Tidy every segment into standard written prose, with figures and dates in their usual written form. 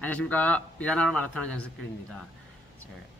안녕하십니까. 미라나로 마라톤 장석근입니다.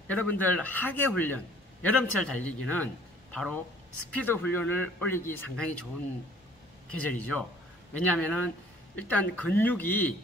여러분들 하계훈련, 여름철 달리기는 바로 스피드 훈련을 올리기 상당히 좋은 계절이죠. 왜냐하면 일단 근육이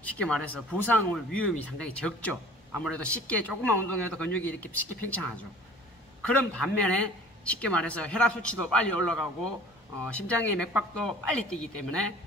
쉽게 말해서 부상을 위험이 상당히 적죠. 아무래도 쉽게 조금만 운동해도 근육이 이렇게 쉽게 팽창하죠. 그런 반면에 쉽게 말해서 혈압 수치도 빨리 올라가고 심장의 맥박도 빨리 뛰기 때문에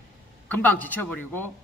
금방 지쳐버리고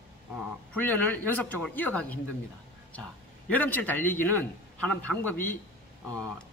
훈련을 연속적으로 이어가기 힘듭니다. 자, 여름철 달리기는 하는 방법이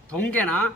동계나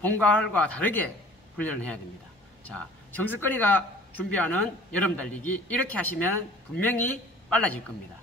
봄, 가을과 다르게 훈련을 해야 됩니다. 자, 정석근이가 준비하는 여름 달리기 이렇게 하시면 분명히 빨라질 겁니다.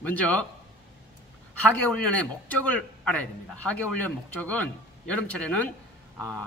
먼저 하계훈련의 목적을 알아야 됩니다. 하계훈련 목적은 여름철에는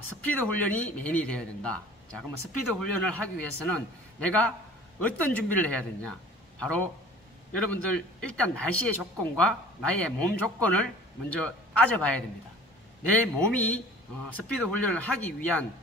스피드 훈련이 메인이 되어야 된다. 자, 그러면 스피드 훈련을 하기 위해서는 내가 어떤 준비를 해야 되냐? 바로 여러분들 일단 날씨의 조건과 나의 몸 조건을 먼저 따져봐야 됩니다. 내 몸이 스피드 훈련을 하기 위한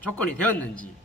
조건이 되었는지,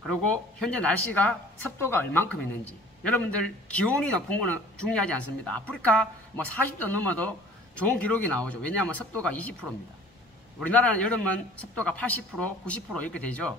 그리고 현재 날씨가 습도가 얼만큼 있는지. 여러분들 기온이 높은 거는 중요하지 않습니다. 아프리카 40도 넘어도 좋은 기록이 나오죠. 왜냐하면 습도가 20%입니다. 우리나라는 여름은 습도가 80%, 90% 이렇게 되죠.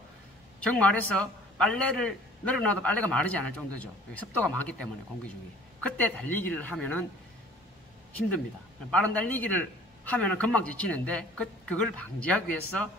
정말해서 빨래를 널어놔도 빨래가 마르지 않을 정도죠. 습도가 많기 때문에 공기 중에. 그때 달리기를 하면은 힘듭니다. 빠른 달리기를 하면은 금방 지치는데 그걸 방지하기 위해서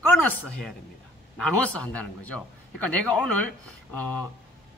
끊어서 해야 됩니다. 나눠서 한다는 거죠. 그러니까 내가 오늘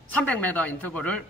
300m 인터벌을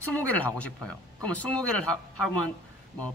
20개를 하고 싶어요. 그러면 20개를 하면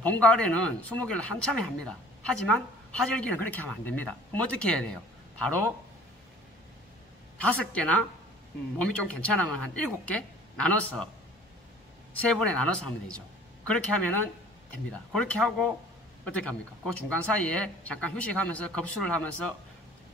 봄, 가을에는 20개를 한참에 합니다. 하지만 하절기는 그렇게 하면 안 됩니다. 그럼 어떻게 해야 돼요? 바로 5개나 몸이 좀 괜찮으면 한 7개 나눠서 3번에 나눠서 하면 되죠. 그렇게 하면은 됩니다. 그렇게 하고 어떻게 합니까? 그 중간 사이에 잠깐 휴식하면서 급수를 하면서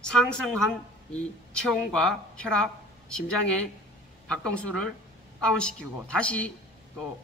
상승한 이 체온과 혈압, 심장의 박동수를 다운시키고 다시 또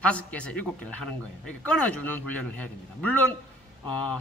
5개에서 7개를 하는 거예요. 이렇게 끊어주는 훈련을 해야 됩니다. 물론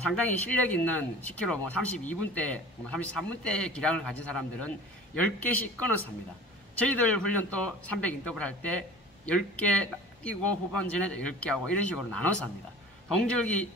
상당히 실력 있는 10km 32분대, 33분대의 기량을 가진 사람들은 10개씩 끊어서 합니다. 저희들 훈련 또 300 인터벌 할 때 10개 끼고 후반 전에 10개 하고 이런 식으로 나눠서 합니다. 동절기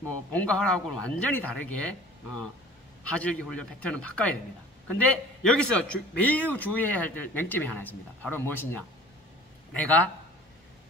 봄, 가을하고는 완전히 다르게 하절기 훈련 패턴은 바꿔야 됩니다. 근데 여기서 매우 주의해야 할 맹점이 하나 있습니다. 바로 무엇이냐? 내가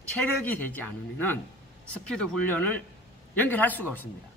체력이 되지 않으면은 스피드 훈련을 연결할 수가 없습니다.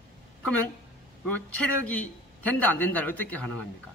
그러면 그 체력이 된다 안 된다를 어떻게 가능합니까?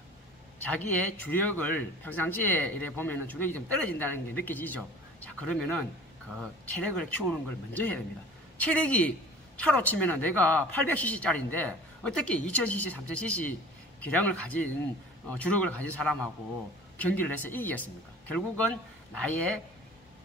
자기의 주력을 평상시에 이래 보면은 주력이 좀 떨어진다는 게 느껴지죠. 자, 그러면은 그 체력을 키우는 걸 먼저 해야 됩니다. 체력이 차로 치면은 내가 800cc짜리인데 어떻게 2000cc, 3000cc 기량을 가진 주력을 가진 사람하고 경기를 해서 이기겠습니까? 결국은 나의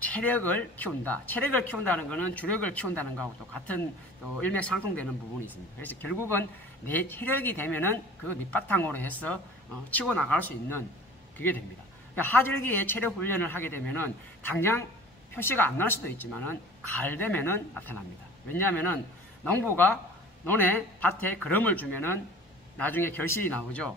체력을 키운다. 체력을 키운다는 것은 주력을 키운다는 것하고 또 같은 또 일맥상통되는 부분이 있습니다. 그래서 결국은 내 체력이 되면은 그 밑바탕으로 해서 치고 나갈 수 있는 그게 됩니다. 그러니까 하절기에 체력 훈련을 하게 되면은 당장 표시가 안 날 수도 있지만은 가을 되면은 나타납니다. 왜냐하면은 농부가 논에 밭에 거름을 주면은 나중에 결실이 나오죠.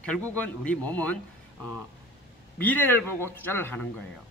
결국은 우리 몸은 미래를 보고 투자를 하는 거예요.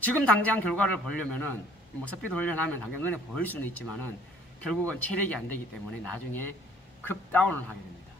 지금 당장 결과를 보려면은 스피드 훈련하면 당장 눈에 보일 수는 있지만은 결국은 체력이 안 되기 때문에 나중에 급다운을 하게 됩니다.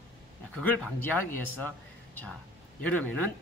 그걸 방지하기 위해서 자, 여름에는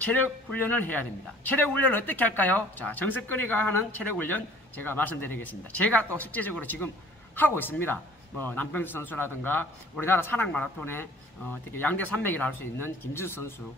체력 훈련을 해야 됩니다. 체력 훈련을 어떻게 할까요? 자, 정석근이가 하는 체력 훈련 제가 말씀드리겠습니다. 제가 또 실제적으로 지금 하고 있습니다. 남병수 선수라든가 우리나라 산악 마라톤에 어떻게 양대 산맥이라 할 수 있는 김주수 선수,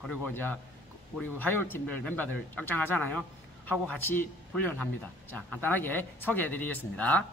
그리고 이제 우리 하이올 팀들 멤버들 짱짱하잖아요. 하고 같이 훈련을 합니다. 자, 간단하게 소개해 드리겠습니다.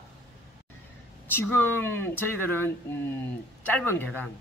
지금 저희들은 짧은 계단,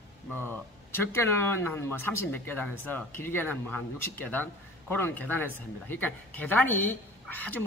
적게는 한 30몇 계단에서 길게는 한 60계단 그런 계단에서 합니다. 그러니까 계단이 아주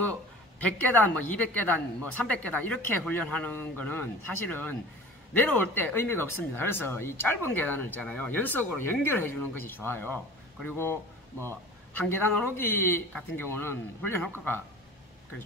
100계단, 200계단, 300계단 이렇게 훈련하는 거는 사실은 내려올 때 의미가 없습니다. 그래서 이 짧은 계단을 있잖아요. 연속으로 연결해 주는 것이 좋아요. 그리고 한 계단 오르기 같은 경우는 훈련 효과가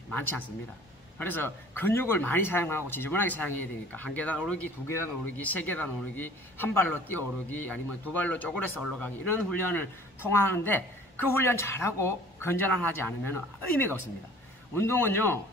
많지 않습니다. 그래서 근육을 많이 사용하고 지저분하게 사용해야 되니까 한 계단 오르기, 두 계단 오르기, 세 계단 오르기, 한 발로 뛰어 오르기, 아니면 두 발로 쪼그려서 올라가기 이런 훈련을 통하는데 그 훈련 잘하고 건전하지 않으면 의미가 없습니다. 운동은요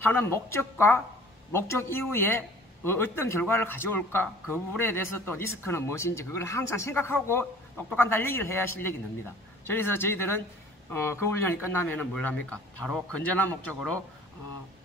하는 목적과 목적 이후에 어떤 결과를 가져올까, 그 부분에 대해서 또 리스크는 무엇인지 그걸 항상 생각하고 똑똑한 달리기를 해야 실력이 늡니다. 그래서 저희들은 그 훈련이 끝나면은 뭘 합니까? 바로 건전한 목적으로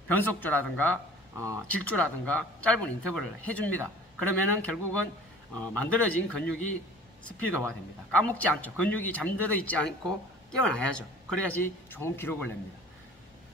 변속주라든가 질주라든가 짧은 인터벌을 해줍니다. 그러면은 결국은 만들어진 근육이 스피드화 됩니다. 까먹지 않죠. 근육이 잠들어 있지 않고 깨어나야죠. 그래야지 좋은 기록을 냅니다.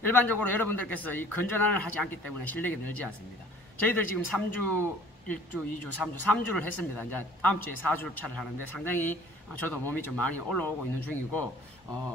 일반적으로 여러분들께서 이 건전함을 하지 않기 때문에 실력이 늘지 않습니다. 저희들 지금 3주, 1주, 2주, 3주, 3주를 했습니다. 이제 다음 주에 4주 차를 하는데 상당히 저도 몸이 좀 많이 올라오고 있는 중이고,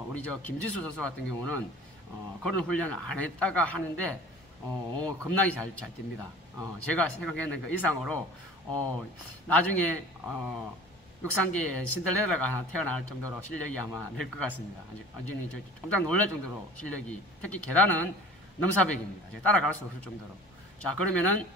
우리 김지수 선수 같은 경우는 그런 훈련을 안 했다가 하는데 겁나게 잘 뜁니다. 제가 생각했는 그 이상으로 나중에 육상계의 신들레라가 하나 태어날 정도로 실력이 아마 늘 것 같습니다. 완전히 깜짝 놀랄 정도로 실력이, 특히 계단은 넘사벽입니다. 제가 따라갈 수 없을 정도로. 자, 그러면은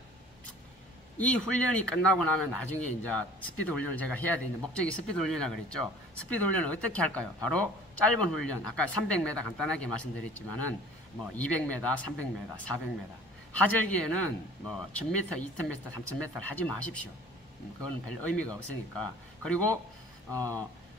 이 훈련이 끝나고 나면 나중에 이제 스피드 훈련을 제가 해야 되는데, 목적이 스피드 훈련이라고 그랬죠. 스피드 훈련을 어떻게 할까요? 바로 짧은 훈련, 아까 300m 간단하게 말씀드렸지만은 200m, 300m, 400m. 하절기에는 1000m, 2000m, 3000m를 하지 마십시오. 그건 별 의미가 없으니까. 그리고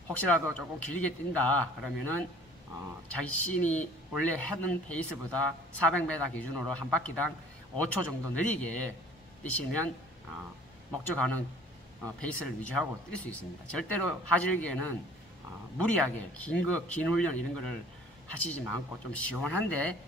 혹시라도 조금 길게 뛴다 그러면은 자신이 원래 하던 페이스보다 400m 기준으로 한 바퀴당 5초 정도 느리게 뛰시면 목적하는 페이스를 유지하고 뛸 수 있습니다. 절대로 하절기에는 무리하게 긴 훈련 이런 거를 하시지 않고 좀 시원한데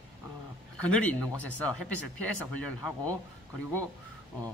그늘이 있는 곳에서 햇빛을 피해서 훈련을 하고, 그리고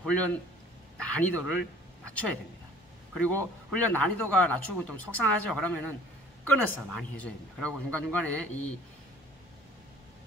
훈련 난이도를 낮춰야 됩니다. 그리고 훈련 난이도가 낮추고 좀 속상하죠. 그러면은 끊어서 많이 해줘야 됩니다. 그리고 중간중간에 이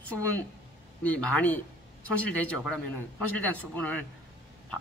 수분이 많이 손실되죠. 그러면은 손실된 수분을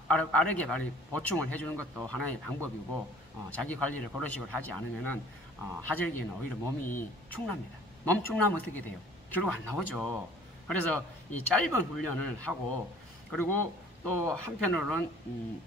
빠르게 보충을 해주는 것도 하나의 방법이고, 자기 관리를 그런 식으로 하지 않으면은 하절기에는 오히려 몸이 축납니다. 몸 축나면 어떻게 돼요? 기록 안 나오죠. 그래서 이 짧은 훈련을 하고, 그리고 또 한편으로는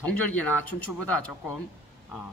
동절기나 춘추보다 조금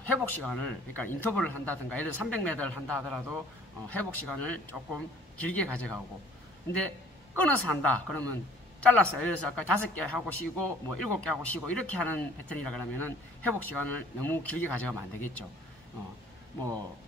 회복 시간을, 그러니까 인터벌을 한다든가, 예를 들어 300m를 한다 하더라도 회복 시간을 조금 길게 가져가고, 근데 끊어서 한다 그러면 잘랐어요. 예를 들어서 아까 5개 하고 쉬고 7개 하고 쉬고 이렇게 하는 패턴이라 그러면은 회복 시간을 너무 길게 가져가면 안 되겠죠.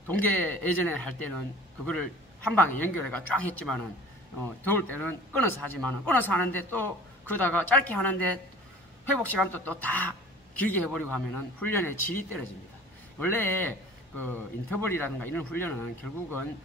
동계 예전에 할 때는 그거를 한 방에 연결해가 쫙 했지만은 더울 때는 끊어서 하지만은, 끊어서 하는데 또 그러다가 짧게 하는데 회복 시간도 또 다 길게 해버리고 하면은 훈련의 질이 떨어집니다. 원래 그 인터벌이라든가 이런 훈련은 결국은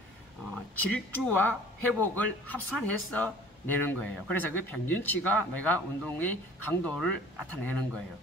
질주와 회복을 합산해서 내는 거예요. 그래서 그 평균치가 내가 운동의 강도를 나타내는 거예요.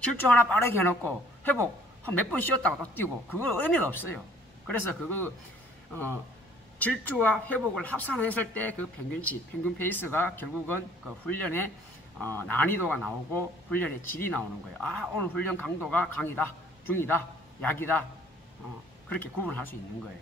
질주 하나 빠르게 해놓고 회복 한 몇 번 쉬었다가 또 뛰고 그거 의미가 없어요. 그래서 질주와 회복을 합산했을 때 그 평균치, 평균 페이스가 결국은 그 훈련의 난이도가 나오고 훈련의 질이 나오는 거예요. 오늘 훈련 강도가 강이다, 중이다, 약이다, 그렇게 구분할 수 있는 거예요.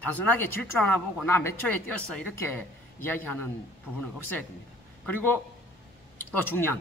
단순하게 질주 하나 보고 나 몇 초에 뛰었어 이렇게 이야기하는 부분은 없어야 됩니다. 그리고 또 중요한,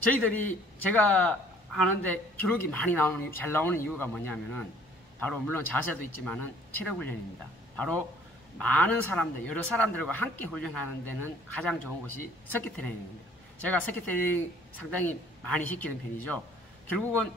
제가 하는데 기록이 많이 잘 나오는 이유가 뭐냐면은 바로 물론 자세도 있지만은 체력 훈련입니다. 바로 많은 사람들, 여러 사람들과 함께 훈련하는 데는 가장 좋은 것이 서킷 트레이닝입니다. 제가 서킷 트레이닝 상당히 많이 시키는 편이죠. 결국은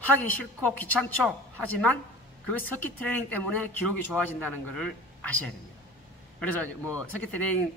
하기 싫고 귀찮죠. 하지만 그 서킷 트레이닝 때문에 기록이 좋아진다는 것을 아셔야 됩니다. 그래서 서킷 트레이닝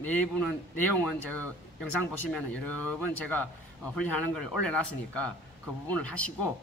내용은 저 영상 보시면 여러 번 제가 훈련하는 걸 올려놨으니까 그 부분을 하시고,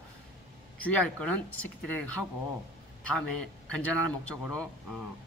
주의할 거는 서킷 트레이닝 하고 다음에 건전한 목적으로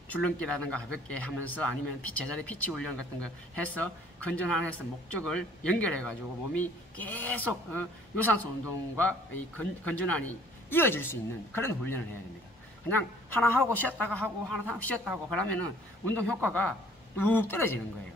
줄넘기라든가 가볍게 하면서, 아니면 제자리 피치 훈련 같은 거 해서 건전한에서 목적을 연결해 가지고 몸이 계속 유산소 운동과 이 건전한이 이어질 수 있는 그런 훈련을 해야 됩니다. 그냥 하나 하고 쉬었다가 하고 하나 쉬었다가 하고 그러면은 운동 효과가 뚝 떨어지는 거예요.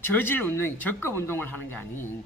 저질 운동, 저급 운동을 하는 게 아닌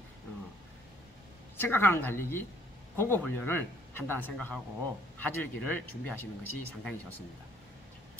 생각하는 달리기, 고급 훈련을 한다는 생각하고 하절기를 준비하시는 것이 상당히 좋습니다.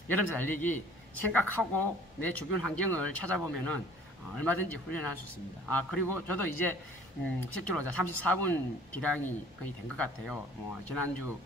여름새 달리기 생각하고 내 주변 환경을 찾아보면은 얼마든지 훈련할 수 있습니다. 그리고 저도 이제 실제로 34분 기량이 거의 된 것 같아요. 지난주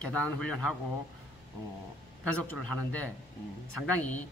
계단 훈련하고 변속주를 하는데 상당히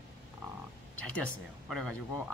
잘 뛰었어요. 그래가지고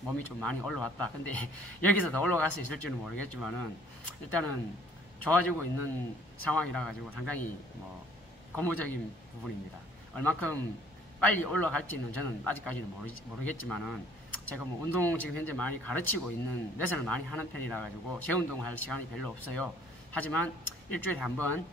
몸이 좀 많이 올라왔다. 근데 여기서 더 올라갈 수 있을지는 모르겠지만은 일단은 좋아지고 있는 상황이라 가지고 상당히 뭐 고무적인 부분입니다. 얼만큼 빨리 올라갈지는 저는 아직까지는 모르겠지만은 제가 뭐 운동 지금 현재 많이 가르치고 있는 레슨을 많이 하는 편이라 가지고 재운동을 할 시간이 별로 없어요. 하지만 일주일에 한 번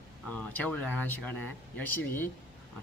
재훈련하는 시간에 열심히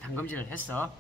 담금질을 해서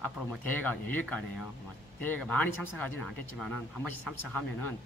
앞으로 뭐 대회가 열릴 거 아니에요. 뭐 대회가 많이 참석하지는 않겠지만은 한 번씩 참석하면은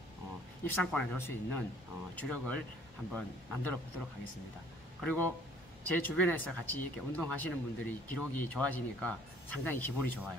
입상권에 넣을 수 있는 주력을 한번 만들어 보도록 하겠습니다. 그리고 제 주변에서 같이 이렇게 운동하시는 분들이 기록이 좋아지니까 상당히 기분이 좋아요.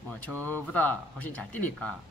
뭐 저보다 훨씬 잘 뛰니까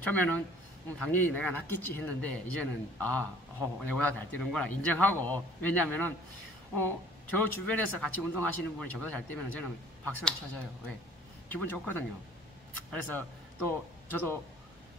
처음에는 당연히 내가 낫겠지 했는데 이제는 내보다 잘 뛰는구나 인정하고, 왜냐면은 저 주변에서 같이 운동하시는 분이 저보다 잘 뛰면 저는 박수를 쳐줘요. 왜? 기분 좋거든요. 그래서 또 저도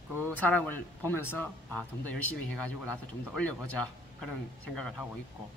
그 사람을 보면서 좀 더 열심히 해가지고 나도 좀 더 올려보자 그런 생각을 하고 있고,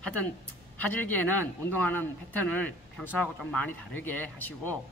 하여튼 하질기에는 운동하는 패턴을 평소하고 좀 많이 다르게 하시고,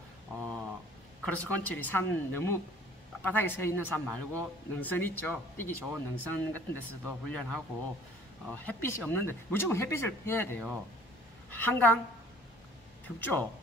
크로스컨트리 산 너무 빳빳하게 서 있는 산 말고 능선 있죠. 뛰기 좋은 능선 같은 데서도 훈련하고, 햇빛이 없는데 무조건 햇빛을 피해야 돼요. 한강, 덥죠.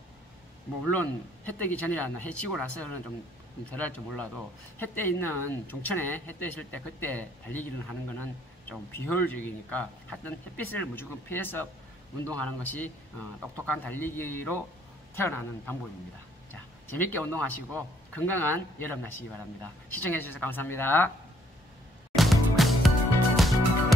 뭐 물론 해 뜨기 전이나 해 지고 나서는 좀 덜할지 몰라도 햇대 있는 종천에 햇대 있을 때 그때 달리기를 하는 거는 좀 비효율적이니까 하여튼 햇빛을 무조건 피해서 운동하는 것이 똑똑한 달리기로 태어나는 방법입니다. 자, 재밌게 운동하시고 건강한 여름 나시기 바랍니다. 시청해 주셔서 감사합니다.